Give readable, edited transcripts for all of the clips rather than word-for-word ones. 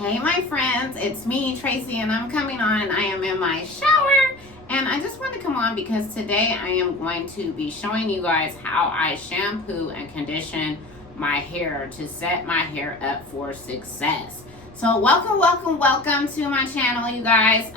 Hey my friends, it's me Tracy and I'm coming on. I am in my shower and I just want to come on because today I am going to be showing you guys how I shampoo and condition my hair to set my hair up for success. So welcome to my channel, you guys.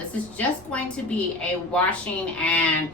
This is just going to be a washing and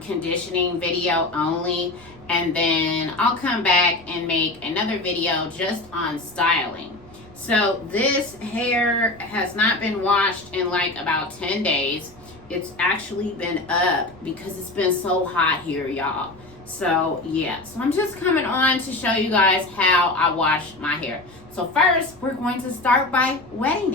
conditioning video only, and then I'll come back and make another video just on styling. So this hair has not been washed in like about 10 days. It's actually been up because it's been so hot here, y'all. So yeah, so I'm just coming on to show you guys how I wash my hair. So first, we're going to start by wetting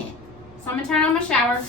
it. So I'm gonna turn on my shower.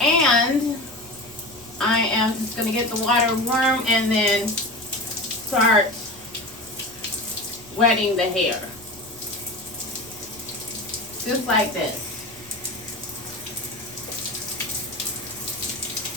And I am just gonna get the water warm and then start wetting the hair. Just like this.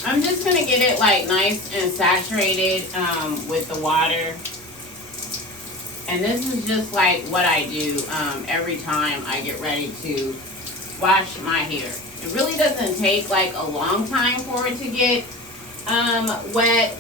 I'm just gonna get it like nice and saturated with the water. And this is just like what I do every time I get ready to wash my hair. It really doesn't take like a long time for it to get wet.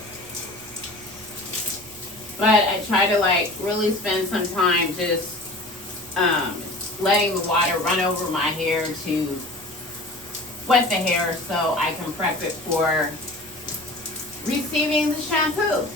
But I try to like really spend some time just letting the water run over my hair to wet the hair so I can prep it for receiving the shampoo.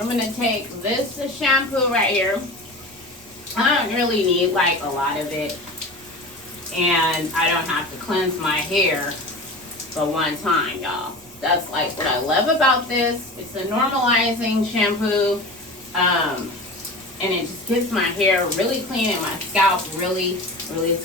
I'm going to take this shampoo right here. I don't really need like a lot of it. And I don't have to cleanse my hair for one time, y'all. That's like what I love about this. It's a normalizing shampoo. And it just gets my hair really clean and my scalp really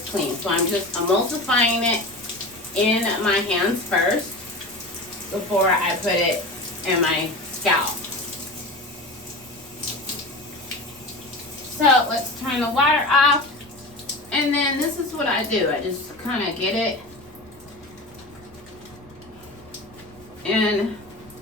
clean. So I'm just emulsifying it in my hands first before I put it in my scalp. So let's turn the water off. And then this is what I do. I just kind of get it in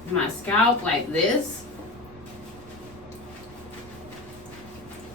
my scalp like this.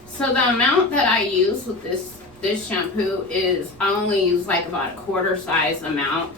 So the amount that I use with this shampoo is I only use like about a quarter size amount,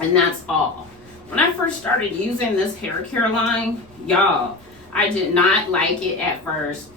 and that's all. When I first started using this hair care line, y'all, I did not like it at first.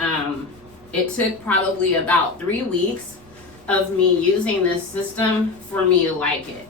It took probably about 3 weeks of me using this system for me to like it.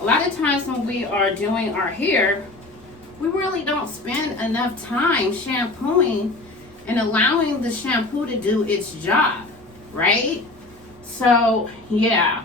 A lot of times when we are doing our hair, we really don't spend enough time shampooing and allowing the shampoo to do its job, right? So yeah,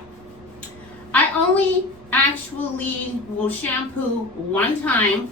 I only actually will shampoo one time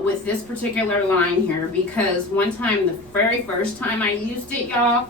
with this particular line here, because one time, the very first time I used it, y'all,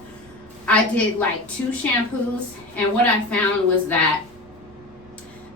I did like 2 shampoos, and what I found was that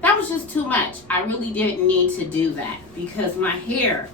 was just too much. I really didn't need to do that because my hair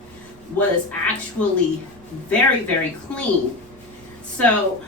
was actually very clean. So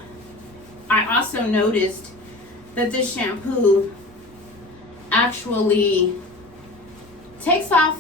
I also noticed that this shampoo actually takes off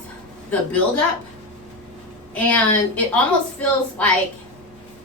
the buildup, and it almost feels like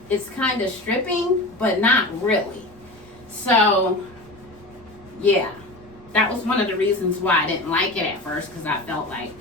it's kind of stripping, but not really. So yeah, that was one of the reasons why I didn't like it at first, because I felt like,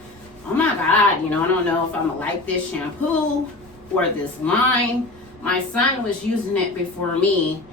oh my God, I don't know if I'm gonna like this shampoo or this line. My son was using it before me,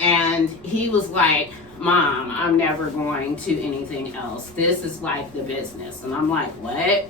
and he was like, Mom, I'm never going to anything else. This is like the business. And I'm like, what?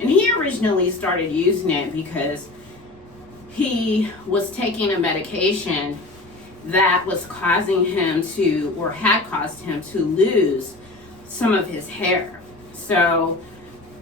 And he originally started using it because he was taking a medication that was causing him to, or had caused him to lose some of his hair. So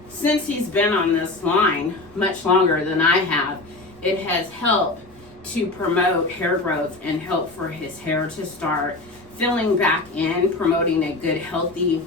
since he's been on this line much longer than I have, it has helped to promote hair growth and help for his hair to start filling back in, promoting a good healthy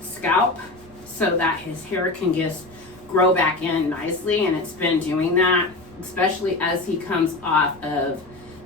scalp so that his hair can just grow back in nicely. And it's been doing that, especially as he comes off of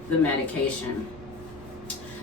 the medication.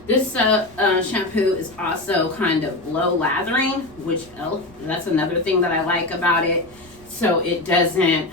This shampoo is also kind of low lathering, which that's another thing that I like about it. So it doesn't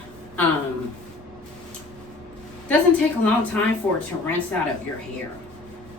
doesn't take a long time for it to rinse out of your hair.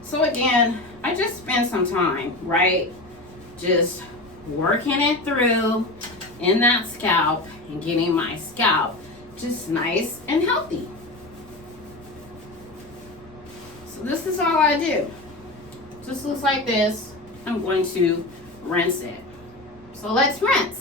So again, I just spent some time, right, just working it through in that scalp and getting my scalp just nice and healthy. So this is all I do. Just looks like this. I'm going to rinse it. So let's rinse.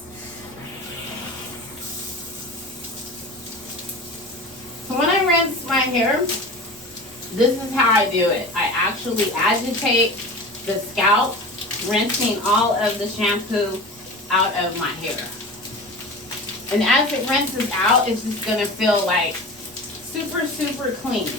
So when I rinse my hair, this is how I do it. I actually agitate the scalp, rinsing all of the shampoo out of my hair. And as it rinses out, it's just gonna feel like super, super clean.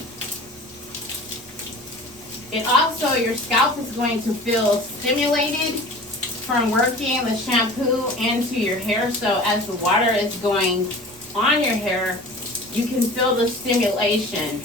And also your scalp is going to feel stimulated from working the shampoo into your hair. So as the water is going on your hair, you can feel the stimulation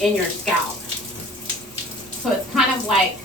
in your scalp. So it's kind of like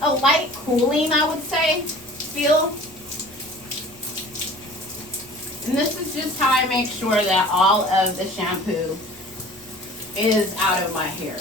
a light cooling, I would say, feel. And this is just how I make sure that all of the shampoo is out of my hair.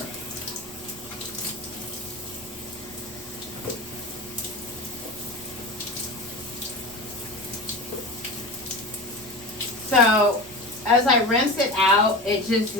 So as I rinse it out, it just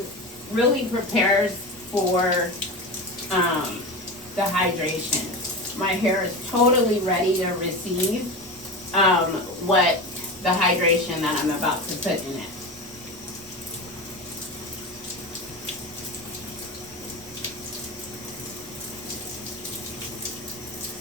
really prepares for the hydration. My hair is totally ready to receive what the hydration that I'm about to put in it.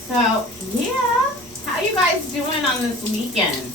So yeah, how you guys doing on this weekend?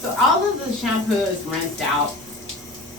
So all of the shampoo is rinsed out.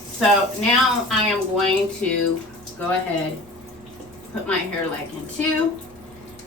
So now I am going to go ahead, put my hair like in two,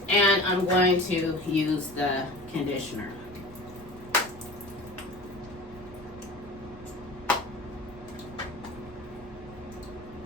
and I'm going to use the conditioner.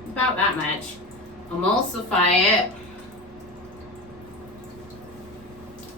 About that much. Emulsify it.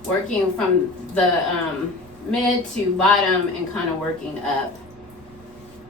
Working from the mid to bottom and kind of working up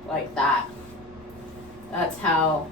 like that. That's how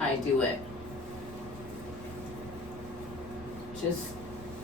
I do it. Just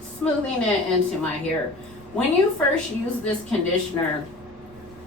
smoothing it into my hair. When you first use this conditioner,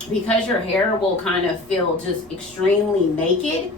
because your hair will kind of feel just extremely naked,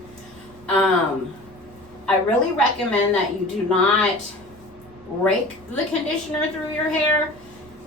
I really recommend that you do not rake the conditioner through your hair.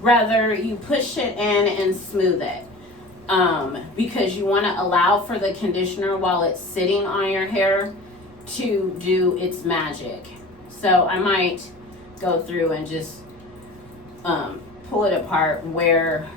Rather, you push it in and smooth it, because you want to allow for the conditioner while it's sitting on your hair to do its magic. So I might go through and just pull it apart where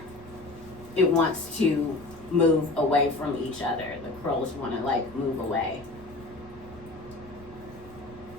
it wants to move away from each other. The curls want to like move away.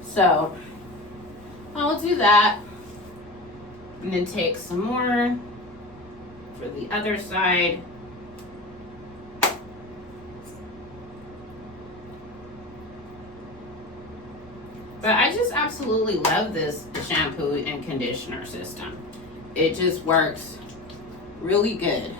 So I'll do that. And then take some more for the other side. But I just absolutely love this shampoo and conditioner system. It just works really good.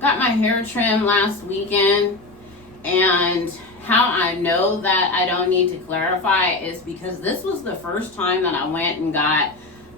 Got my hair trimmed last weekend, and how I know that I don't need to clarify is because this was the first time that I went and got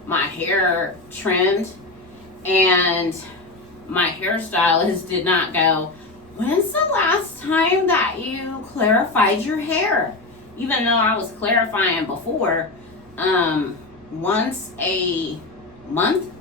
my hair trimmed, and my hairstylist did not go, "When's the last time that you clarified your hair?" Even though I was clarifying before, once a month.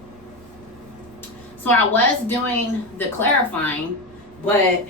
So I was doing the clarifying, but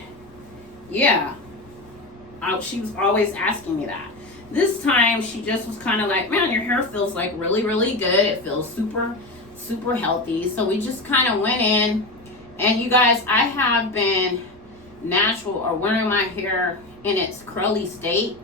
yeah, she was always asking me that. This time she just was kind of like, "Man, your hair feels like really, really good. It feels super, super healthy." So we just kind of went in, and you guys, I have been natural or wearing my hair in its curly state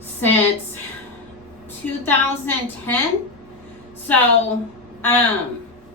since 2010. So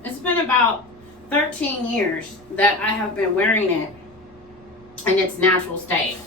it's been about 13 years that I have been wearing it in its natural state.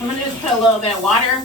I'm going to just put a little bit of water.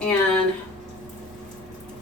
And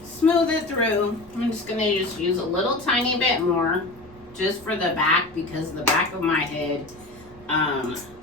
smooth it through. I'm just going to just use a little tiny bit more. just for the back, because the back of my head,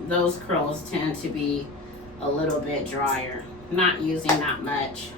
those curls tend to be a little bit drier. Not using that much,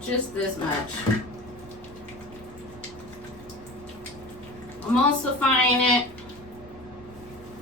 just this much. Emulsifying it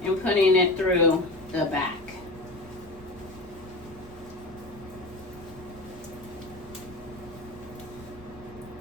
and putting it through the back.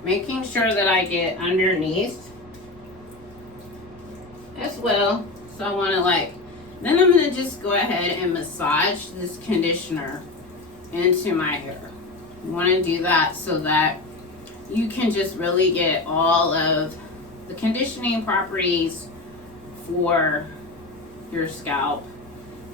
Making sure that I get underneath as well. So I want to then I'm going to just go ahead and massage this conditioner into my hair. You want to do that so that you can just really get all of the conditioning properties for your scalp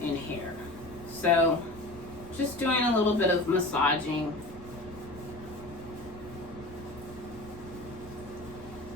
and hair. So just doing a little bit of massaging.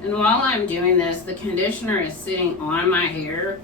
And while I'm doing this, the conditioner is sitting on my hair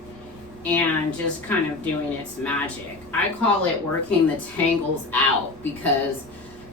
and just kind of doing its magic. I call it working the tangles out, because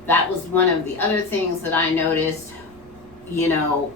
that was one of the other things that I noticed, you know,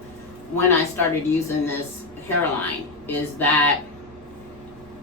when I started using this hairline, is that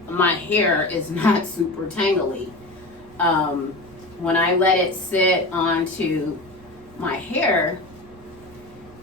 my hair is not super tangly. When I let it sit onto my hair,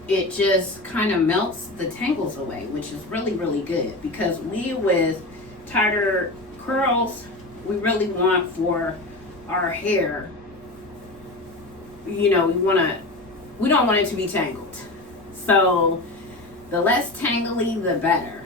it just kind of melts the tangles away, which is really, really good, because with tighter curls, we really want for our hair, you know, we don't want it to be tangled. So the less tangly, the better,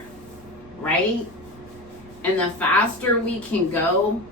right? And the faster we can go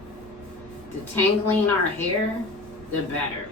detangling our hair, the better.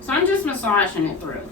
So I'm just massaging it through.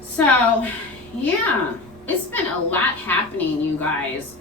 So yeah, it's been a lot happening, you guys,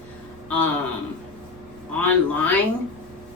online.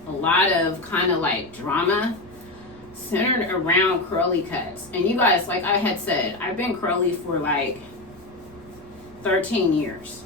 A lot of kind of drama centered around curly cuts. And you guys, like I had said, I've been curly for 13 years.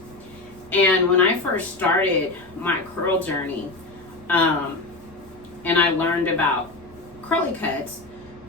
And when I first started my curl journey, and I learned about curly cuts,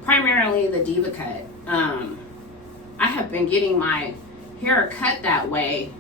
primarily the Diva cut, I have been getting my hair cut that way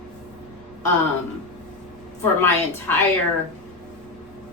for my entire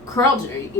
curl journey,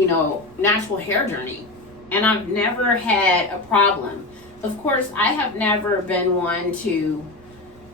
natural hair journey. And I've never had a problem. Of course, I have never been one to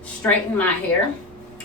straighten my hair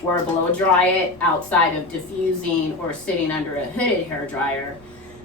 or blow dry it outside of diffusing or sitting under a hooded hair dryer.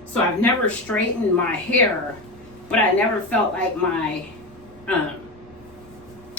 So I've never straightened my hair, but I never felt like my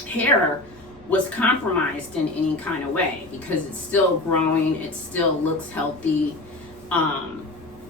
hair was compromised in any kind of way, because it's still growing, it still looks healthy.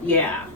Yeah.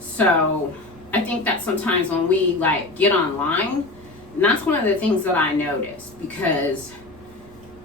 So I think that sometimes when we get online, and that's one of the things that I noticed, because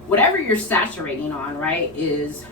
whatever you're saturating on, right, is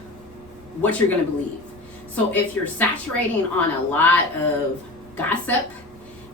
what you're going to believe. So if you're saturating on a lot of gossip,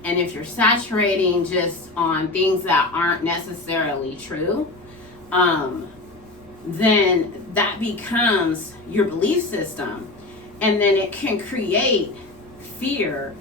and if you're saturating just on things that aren't necessarily true, then that becomes your belief system. And then it can create fear,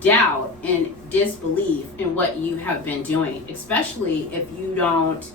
doubt, and disbelief in what you have been doing, especially if you don't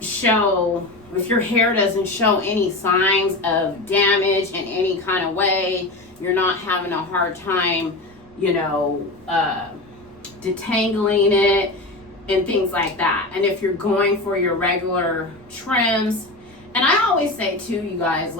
show, if your hair doesn't show any signs of damage in any kind of way, you're not having a hard time, detangling it and things like that. And if you're going for your regular trims, and I always say too, you guys,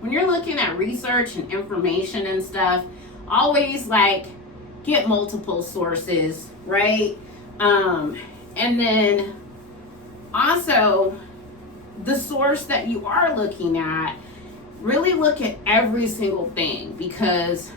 when you're looking at research and information and stuff, always get multiple sources, right? And then also the source that you are looking at, really look at every single thing, because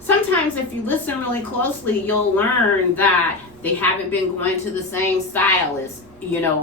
sometimes if you listen really closely, you'll learn that they haven't been going to the same stylist,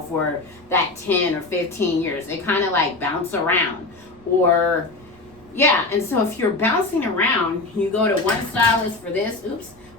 for that 10 or 15 years. They kind of bounce around. Or, yeah, and so if you're bouncing around, you go to one stylist for this,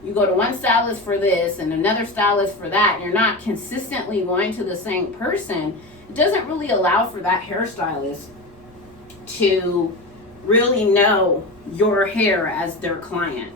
you go to one stylist for this and another stylist for that, and you're not consistently going to the same person, it doesn't really allow for that hairstylist to really know your hair as their client,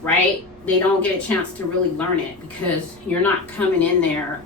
right? They don't get a chance to really learn it, because you're not coming in there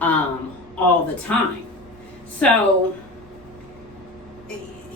all the time. So,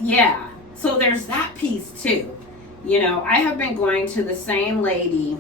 yeah. So there's that piece too. You know, I have been going to the same lady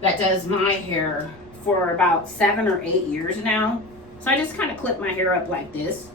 that does my hair for about 7 or 8 years now. So I just kind of clip my hair up like this.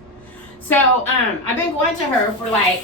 So I've been going to her for like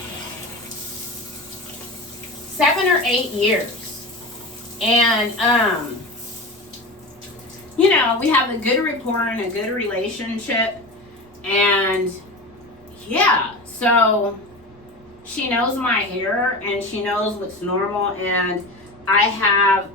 7 or 8 years. And you know, we have a good rapport and a good relationship. And yeah, so she knows my hair and she knows what's normal. And I have,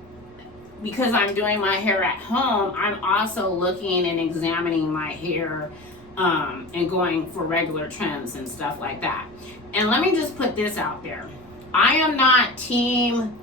because I'm doing my hair at home, I'm also looking and examining my hair and going for regular trims and stuff like that. And let me just put this out there. I am not team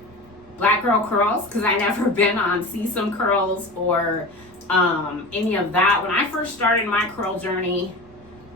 black girl curls, because I never been on Sesame curls or any of that. When I first started my curl journey,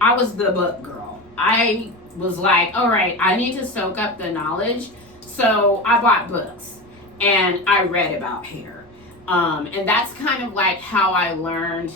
I was the book girl. I was like, all right, I need to soak up the knowledge. So I bought books and I read about hair. And that's kind of like how I learned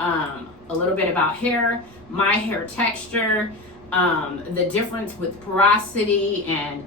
a little bit about hair, my hair texture, the difference with porosity and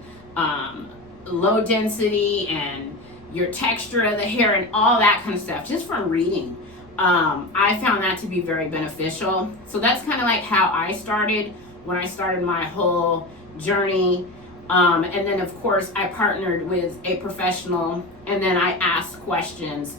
low density and your texture of the hair and all that kind of stuff, just from reading. I found that to be very beneficial. So that's kind of like how I started when I started my whole journey. And then of course I partnered with a professional, and then I asked questions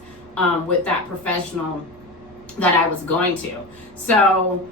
with that professional that I was going to. So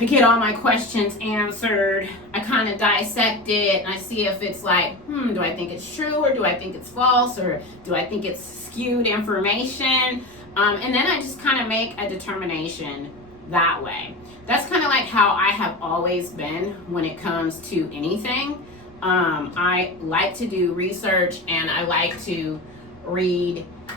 I get all my questions answered. I kind of dissect it and I see if it's like, do I think it's true, or do I think it's false, or do I think it's skewed information? And then I just kind of make a determination that way. That's kind of like how I have always been when it comes to anything. I like to do research and I like to read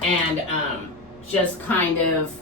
and just kind of,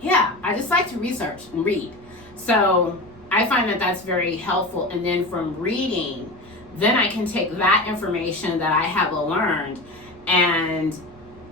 yeah, I just like to research and read. So I find that that's very helpful. And then from reading, then I can take that information that I have learned and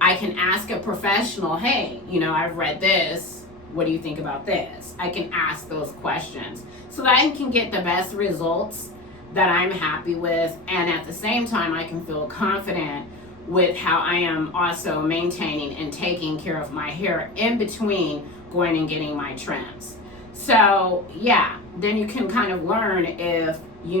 I can ask a professional, hey, you know, I've read this. What do you think about this? I can ask those questions so that I can get the best results that I'm happy with. And at the same time, I can feel confident with how I am also maintaining and taking care of my hair in between going and getting my trims. So yeah, then you can kind of learn if you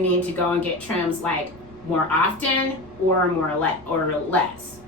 need to go and get trims like more often or less.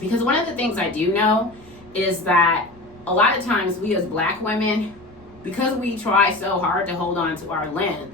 Because one of the things I do know is that a lot of times we as black women, because we try so hard to hold on to our length,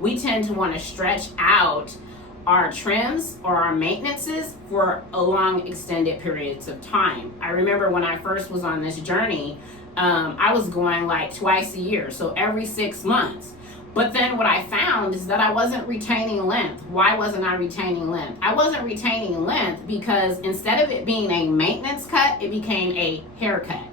we tend to want to stretch out our trims or our maintenances for a long extended periods of time. I remember when I first was on this journey, I was going like twice a year, so every 6 months. But then what I found is that I wasn't retaining length. Why wasn't I retaining length? I wasn't retaining length because instead of it being a maintenance cut, it became a haircut.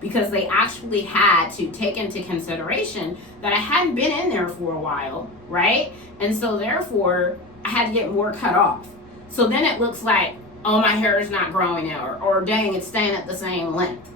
Because they actually had to take into consideration that I hadn't been in there for a while, right? And so therefore, I had to get more cut off. So then it looks like, oh, my hair is not growing out, or dang, it's staying at the same length.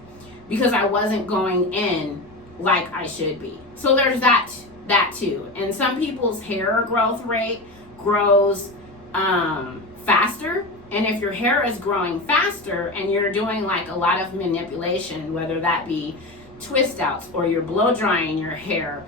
Because I wasn't going in like I should be. So there's that too. And some people's hair growth rate grows faster. And if your hair is growing faster and you're doing like a lot of manipulation, whether that be twist outs or you're blow drying your hair,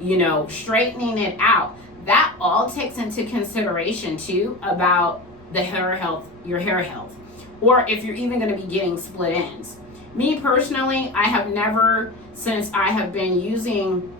you know, straightening it out, that all takes into consideration too about the hair health, your hair health, or if you're even going to be getting split ends. Me personally, I have never, since I have been using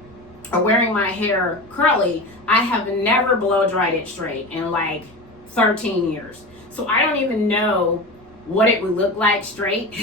or wearing my hair curly, I have never blow dried it straight in like 13 years. So I don't even know what it would look like straight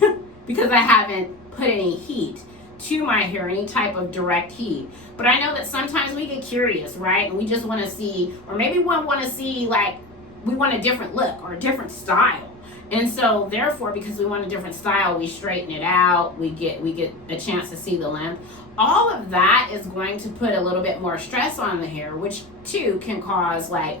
because I haven't put any heat to my hair, any type of direct heat. But I know that sometimes we get curious, right? And we just want to see, or maybe we want to see like, we want a different look or a different style. And so therefore, because we want a different style, we straighten it out, we get a chance to see the length. all of that is going to put a little bit more stress on the hair, which too can cause like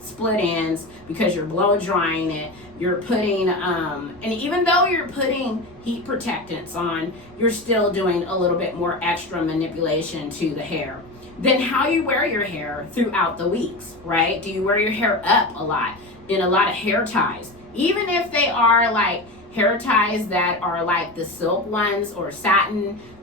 split ends because you're blow drying it. You're putting, and even though you're putting heat protectants on, you're still doing a little bit more extra manipulation to the hair. Then how you wear your hair throughout the weeks, right? Do you wear your hair up a lot in a lot of hair ties? Even if they are like hair ties that are like the silk ones or satin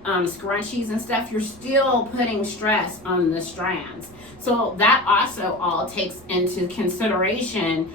scrunchies and stuff, you're still putting stress on the strands. So that also all takes into consideration,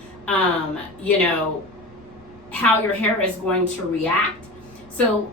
you know, how your hair is going to react. So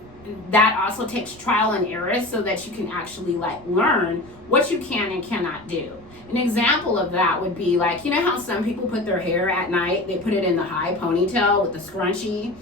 that also takes trial and error so that you can actually like learn what you can and cannot do. An example of that would be like, you know how some people put their hair at night, they put it in the high ponytail with the scrunchie?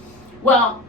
Well,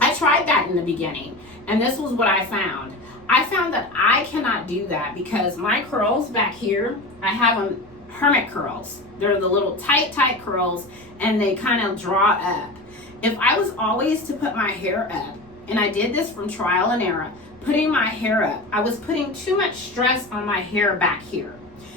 I tried that in the beginning, and this was what I found. I found that I cannot do that because my curls back here, I have them hermit curls. They're the little tight curls, and they kind of draw up. If I was always to put my hair up, and I did this from trial and error, putting my hair up, I was putting too much stress on my hair back here.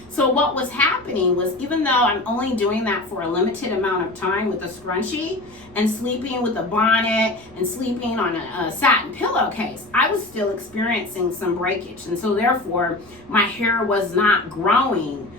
So what was happening was, even though I'm only doing that for a limited amount of time with a scrunchie and sleeping with a bonnet and sleeping on a satin pillowcase, I was still experiencing some breakage. And so therefore, my hair was not growing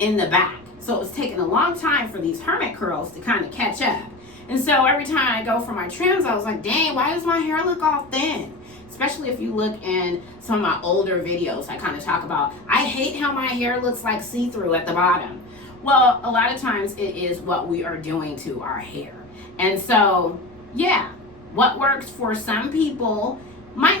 in the back. So it was taking a long time for these hermit curls to kind of catch up. And so every time I go for my trims, I was like, dang, why does my hair look all thin? Especially if you look in some of my older videos, I kind of talk about, I hate how my hair looks like see-through at the bottom. Well, a lot of times it is what we are doing to our hair. And so, yeah, what works for some people might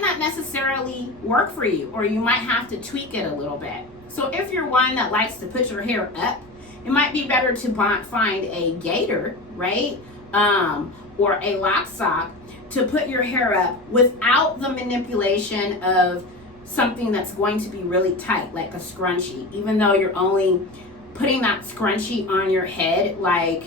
not necessarily work for you, or you might have to tweak it a little bit. So if you're one that likes to put your hair up, it might be better to find a gaiter, right? Or a lock sock to put your hair up without the manipulation of something that's going to be really tight, like a scrunchie. Even though you're only putting that scrunchie on your head like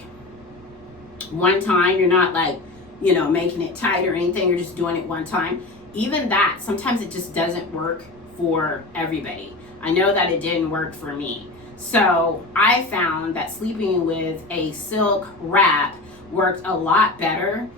one time, you're not like, you know, making it tight or anything, you're just doing it one time. Even that, sometimes it just doesn't work for everybody. I know that it didn't work for me. So I found that sleeping with a silk wrap worked a lot better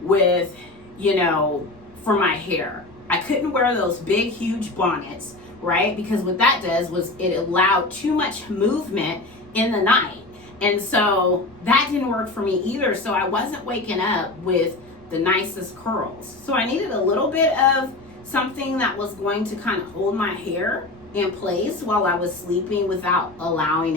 with, you know, for my hair. I couldn't wear those big, huge bonnets, right? Because what that does was it allowed too much movement in the night. And so that didn't work for me either. So I wasn't waking up with the nicest curls. So I needed a little bit of something that was going to kind of hold my hair in place while I was sleeping without allowing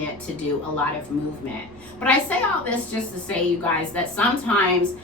it to do a lot of movement. But I say all this just to say, you guys, that sometimes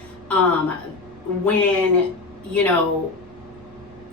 when, you know,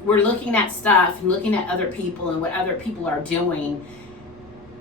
we're looking at stuff and looking at other people and what other people are doing,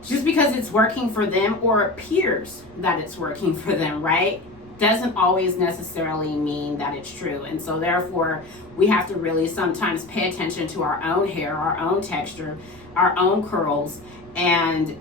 just because it's working for them or appears that it's working for them, right, doesn't always necessarily mean that it's true. And so therefore, we have to really sometimes pay attention to our own hair, our own texture, our own curls, and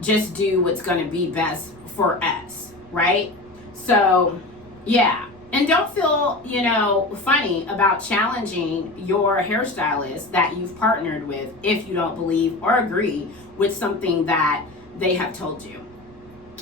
just do what's going to be best for us, right? So, yeah. And don't feel, you know, funny about challenging your hairstylist that you've partnered with if you don't believe or agree with something that they have told you.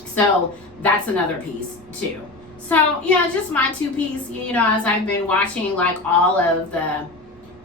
So that's another piece too. So, yeah, just my two piece, you know, as I've been watching like all of the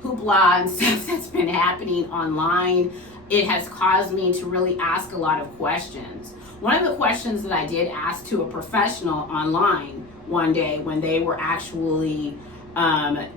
hoopla and stuff that's been happening online, it has caused me to really ask a lot of questions. One of the questions that I did ask to a professional online one day when they were actually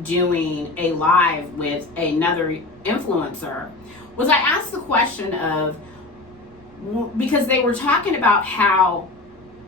doing a live with another influencer was, I asked the question of, because they were talking about how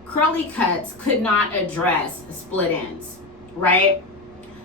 curly cuts could not address split ends, right?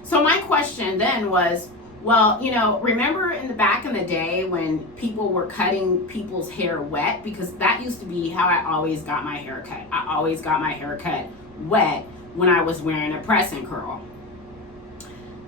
So my question then was, well, you know, remember in the back in the day when people were cutting people's hair wet? Because that used to be how I always got my hair cut. I always got my hair cut wet when I was wearing a press and curl.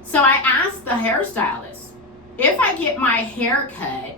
So I asked the hairstylist, if I get my hair cut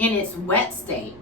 in its wet state,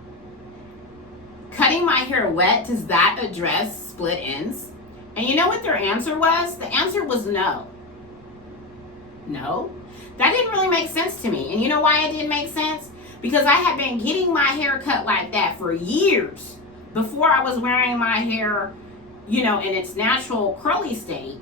cutting my hair wet, does that address split ends? And you know what their answer was? The answer was no. No. That didn't really make sense to me. And you know why it didn't make sense? Because I had been getting my hair cut like that for years before I was wearing my hair, you know, in its natural curly state.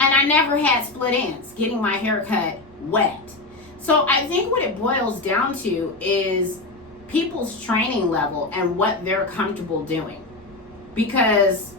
And I never had split ends, getting my hair cut wet. So I think what it boils down to is people's training level and what they're comfortable doing. Because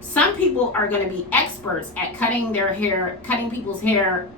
some people are going to be experts at cutting their hair, cutting people's hair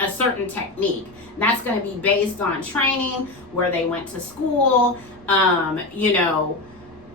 a certain technique. And that's going to be based on training, where they went to school, you know,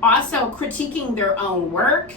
also critiquing their own work,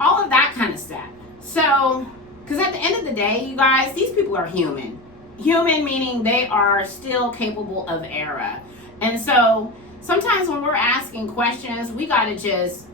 all of that kind of stuff. So, because at the end of the day, you guys, these people are human. Human meaning they are still capable of error. And so sometimes when we're asking questions, we got to just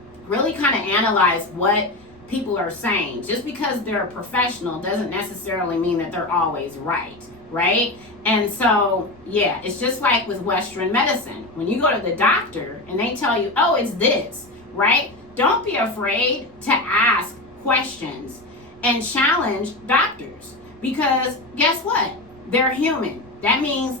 really kind of analyze what people are saying. Just because they're a professional doesn't necessarily mean that they're always right? And so, yeah, it's just like with Western medicine. When you go to the doctor and they tell you, oh, it's this, right? Don't be afraid to ask questions and challenge doctors, because guess what? They're human. That means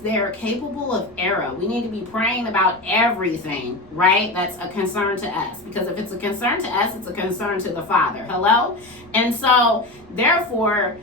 they're capable of error. We need to be praying about everything, right? That's a concern to us. Because if it's a concern to us, it's a concern to the Father. Hello? And so, therefore,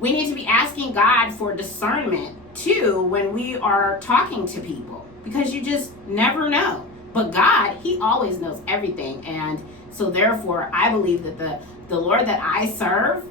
we need to be asking God for discernment, too, when we are talking to people. Because you just never know. But God, He always knows everything. And so, therefore, I believe that the Lord that I serve,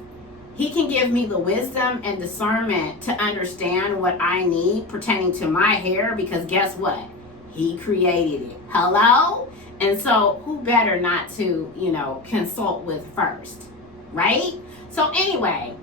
He can give me the wisdom and discernment to understand what I need pertaining to my hair, because guess what? He created it. Hello? And so who better not to, you know, consult with first, right? So anyway,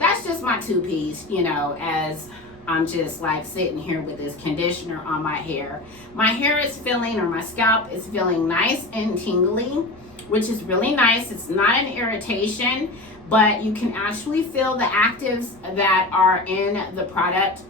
that's just my two-piece, you know, as I'm just like sitting here with this conditioner on my hair. My hair is feeling, or my scalp is feeling nice and tingly, which is really nice. It's not an irritation, but you can actually feel the actives that are in the product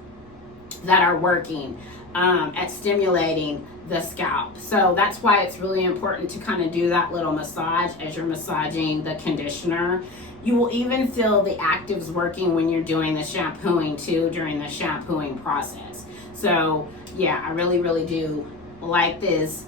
that are working at stimulating the scalp. So that's why it's really important to kind of do that little massage as you're massaging the conditioner. You will even feel the actives working when you're doing the shampooing too, during the shampooing process. So yeah, I really, really do like this,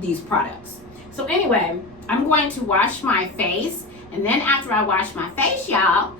these products. So anyway, I'm going to wash my face. And then after I wash my face, y'all,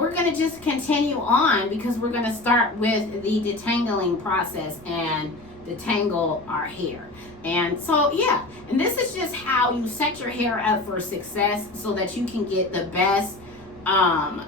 we're going to just continue on, because we're going to start with the detangling process and detangle our hair. And so, yeah, and this is just how you set your hair up for success so that you can get the best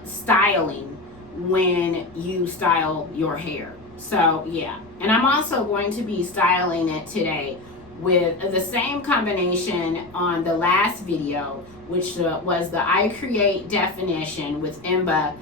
styling when you style your hair. So, yeah, and I'm also going to be styling it today with the same combination on the last video, which was the I Create definition with Imba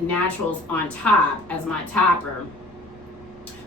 Naturals on top as my topper.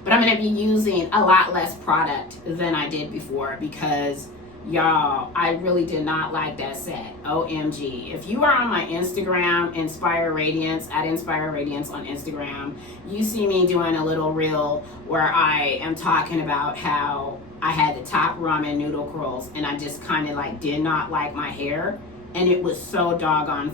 But I'm going to be using a lot less product than I did before, because y'all, I really did not like that set. OMG. If you are on my Instagram, Inspire Radiance, at Inspire Radiance on Instagram, you see me doing a little reel where I am talking about how I had the top ramen noodle curls, and I just kind of like did not like my hair, and it was so doggone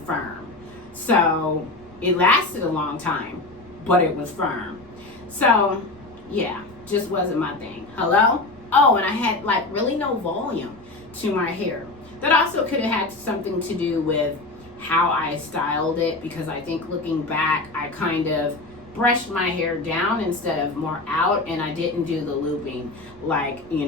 firm. So it lasted a long time, but it was firm. So yeah, just wasn't my thing. Hello? Oh, and I had like really no volume to my hair. That also could have had something to do with how I styled it, because I think looking back, I kind of brushed my hair down instead of more out, and I didn't do the looping. Like, you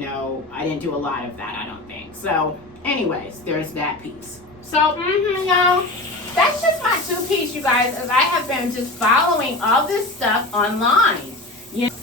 know, I didn't do a lot of that, I don't think. So anyways, there's that piece. So, y'all, that's just my two-piece, you guys, as I have been just following all this stuff online. You know?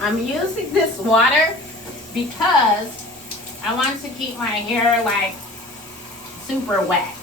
I'm using this water because I want to keep my hair like super wet.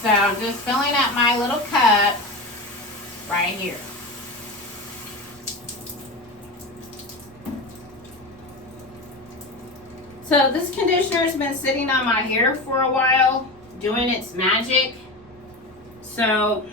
So I'm just filling up my little cup right here. So this conditioner has been sitting on my hair for a while, doing its magic. So,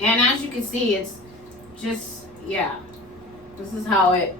and as you can see, it's just, yeah, this is how it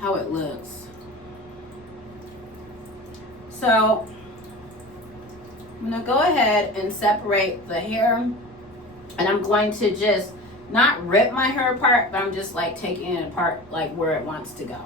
how it looks. So I'm gonna go ahead and separate the hair, and I'm going to just not rip my hair apart, but I'm just like taking it apart like where it wants to go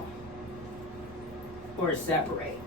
or separate.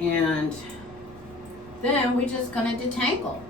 And then we're just gonna detangle.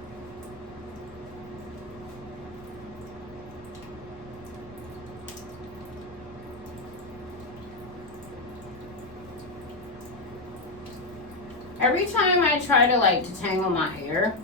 Every time I try to like detangle my hair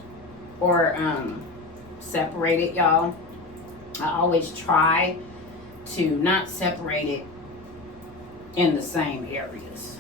or separate it, y'all, I always try to not separate it in the same areas.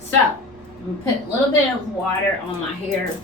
So I'm gonna put a little bit of water on my hair.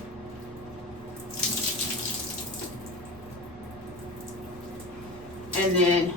And then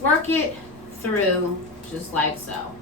work it through just like so.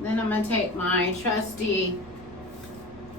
Then I'm going to take my trusty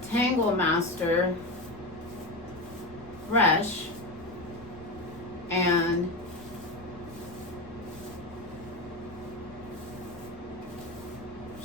Tangle Master brush and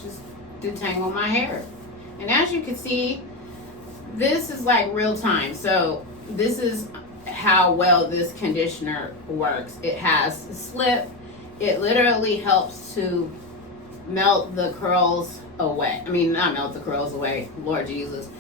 just detangle my hair. And as you can see, this is like real time. So this is how well this conditioner works. It has a slip. It literally helps to melt the curls away. I mean, not melt the curls away, Lord Jesus.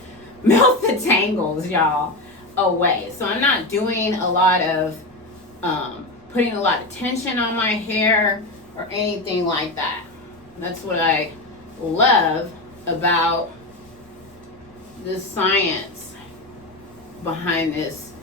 Melt the tangles, y'all, away. So I'm not doing a lot of, putting a lot of tension on my hair or anything like that. That's what I love about the science behind this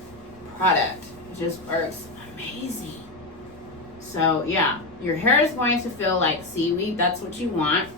product. It just works amazing. So yeah, your hair is going to feel like seaweed. That's what you want.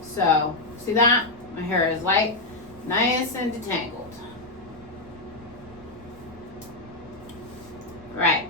So see that? My hair is like nice and detangled. Right.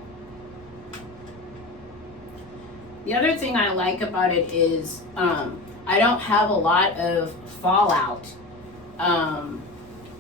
The other thing I like about it is I don't have a lot of fallout.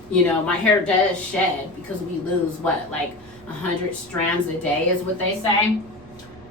You know, my hair does shed because we lose what, like 100 strands a day is what they say.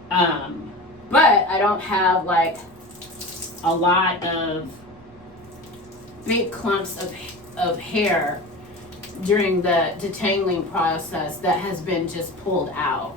But I don't have like a lot of big clumps of hair during the detangling process that has been just pulled out.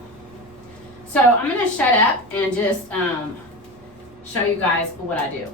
So I'm gonna shut up and just show you guys what I do.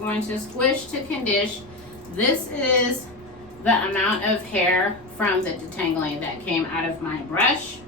going to squish to condition. This is the amount of hair from the detangling that came out of my brush.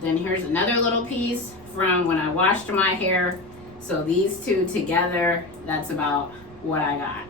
Then here's another little piece from when I washed my hair. So these two together, that's about what I got.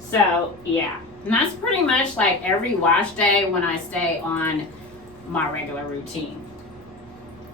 So yeah, and that's pretty much like every wash day when I stay on my regular routine.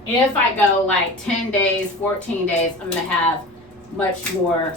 If I go like 10 days, 14 days, I'm gonna have much more,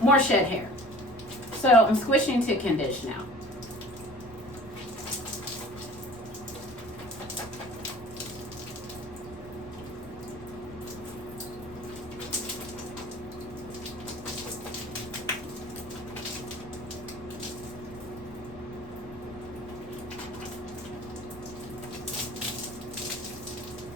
more shed hair. So I'm squishing to condition now.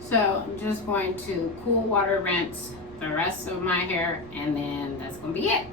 So I'm just going to cool water rinse the rest of my hair, and then that's going to be it.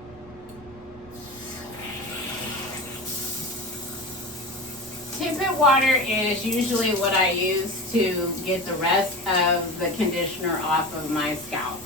Tip-it water is usually what I use to get the rest of the conditioner off of my scalp.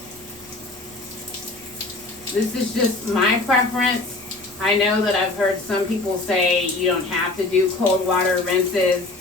This is just my preference. I know that I've heard some people say you don't have to do cold water rinses.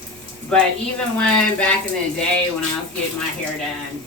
But even when back in the day when I was getting my hair done,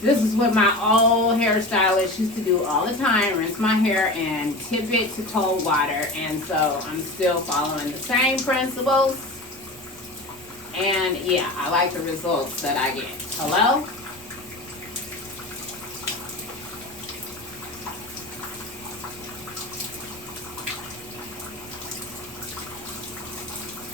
this is what my old hairstylist used to do all the time, rinse my hair and tip it to cold water. And so I'm still following the same principles. And yeah, I like the results that I get. Hello?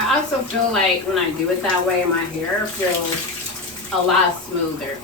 I also feel like when I do it that way, my hair feels a lot smoother.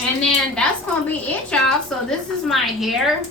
And then that's going to be it, y'all. So this is my hair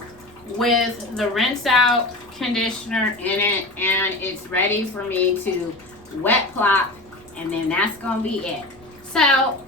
with the rinse out conditioner in it, and it's ready for me to wet plop, and then that's going to be it. So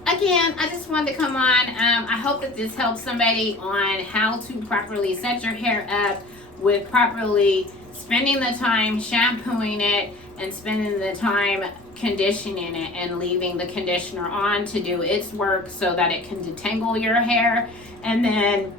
again, I just wanted to come on. I hope that this helps somebody on how to properly set your hair up with properly spending the time shampooing it and spending the time conditioning it and leaving the conditioner on to do its work so that it can detangle your hair, and then,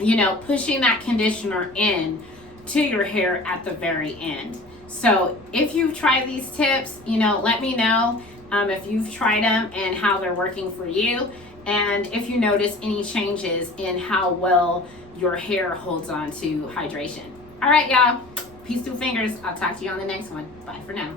you know, pushing that conditioner in to your hair at the very end. So if you've tried these tips, you know, let me know if you've tried them and how they're working for you, and if you notice any changes in how well your hair holds on to hydration. All right, y'all. Peace through fingers. I'll talk to you on the next one. Bye for now.